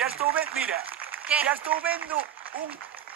Xa estou vendo, mira, Que? xa estou vendo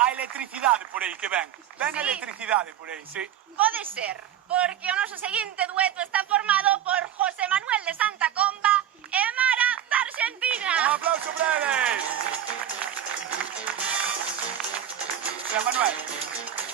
a electricidade por aí que ven. Ven a Sí. electricidade por aí, sí. Pode ser, porque o noso seguinte dueto está formado por José Manuel de Santa Comba e Mara da Un Argentina. aplauso para eles. José Manuel,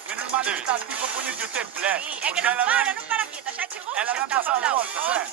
menos mal que estás tipo a ponerlle o temple, Sí, é que Porque non ela para, ven- non para quieta, xa chegou, Ela xa ven está pasando poblado. voltas,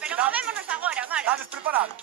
Pero movémonos agora, Mara. Estades preparados?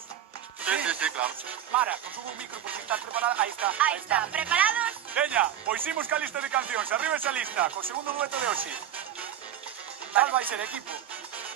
Sí, claro. Mara, consumo un micro porque estás preparada. Aí está, Aí está, preparados? Veña, pois imos ca lista de cancións. Arriba esa lista, co segundo dueto de hoxe. Cal vai ser, equipo?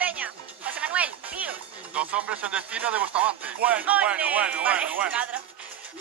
Veña, José Manuel, tío. Dos hombres en destino de Bustamante. Bueno. Vale, cadra.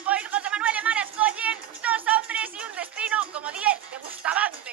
Pois José Manuel e Mara escollen dos hombres e un destino, como dije, de Bustamante.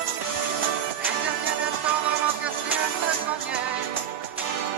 Ella tiene todo lo que siempre soñé.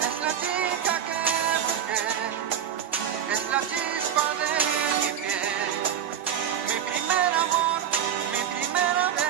Es la chica que busqué. Es la chispa de mi piel. Mi primer amor, mi primera vez.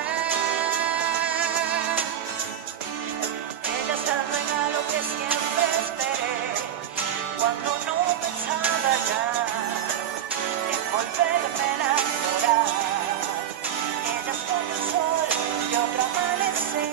Ella es el regalo que siempre esperé, cuando no pensaba ya en volverme a enamorar. Ella es como el sol de otro amanecer.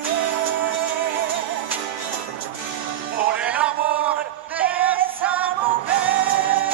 Por el amor De esa mujer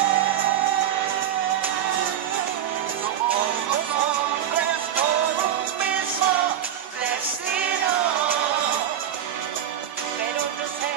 Somos dos hombres con un mismo destino. pero yo sé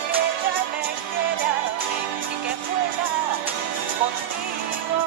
que ella me quiere a mí y que juega contigo.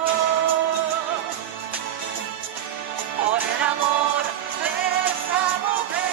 Por el amor De esa mujer.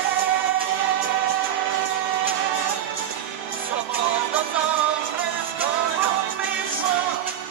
Somos dos hombres con un mismo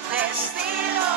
destino.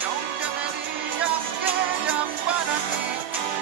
Y aunque me digas que ella para ti,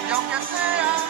y aunque seas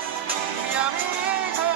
mi amigo,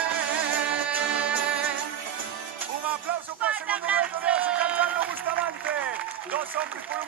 lucharé. Un aplauso para o segundo dueto de hoxe cantando Bustamante. Dos hombres con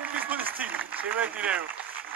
un mismo destino. Se ve tireu.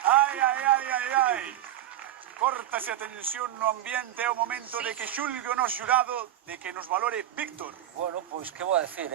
Ai. Córtase a tensión no ambiente, é o momento de que xulgue o noso xurado, de que nos valore Víctor. Bueno, pois que vou a decir,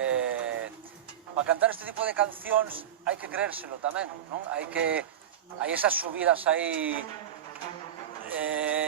para cantar este tipo de cancións hai que creérselo tamén, non? Hai esas subidas aí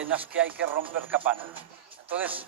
nas que hai que romper capana. Entonces,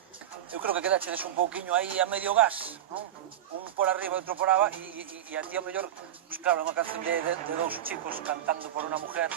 eu creo que quedachedes un pouquiño aí a medio gas, non? Un por arriba, outro por abaixo, e a ti ao mellor, pues claro, é unha canción de dous chicos cantando por unha mujer,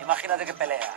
imagínate que pelea,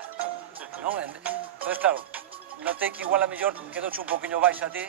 non? Entonces, claro, notei que igual a mellor quedouche un pouquiño baixo a ti,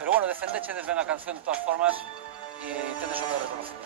pero bueno, defendechedes ben a canción de todas formas e tedes o meu reconocimiento.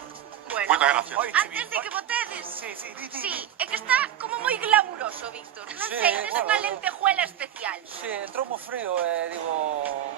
Bueno, Muchas gracias. Oi, antes de que votedes... Sí, di. Sí, é que está como moi glamuroso, Víctor. Non Sí, sei, tes bueno. unha lentejuela especial. Sí, entrou mo frío e digo,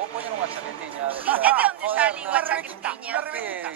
vou poñer unha chaquetiña. Sí, é de onde sale unha Una chaquetiña? rebetita.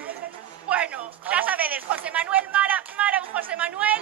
Bueno, xa sabedes, José Manuel, Mara ou José Manuel.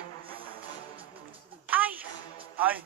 Ai, Ai,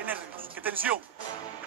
que nervios, que tensión.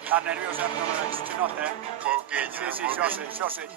Estás nerviosa, non se nota, Poquillo. Sí, xo sei.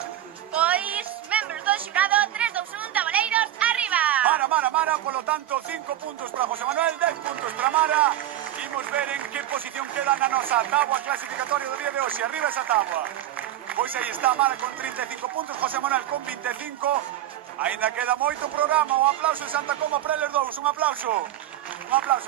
pois, membros do xurado, 3, 2, 1, tabuleiros, arriba! Mara, polo tanto, 5 puntos para José Manuel, 10 puntos para Mara. Imos ver en que posición queda na nosa táboa clasificatoria do día de hoxe. Arriba esa táboa. Pois aí está Mara con 35 puntos, José Manuel con 25. Ainda queda moito programa. Un aplauso en Santa Coma para eles dous. Un aplauso.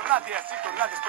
Gracias, chicos, gracias.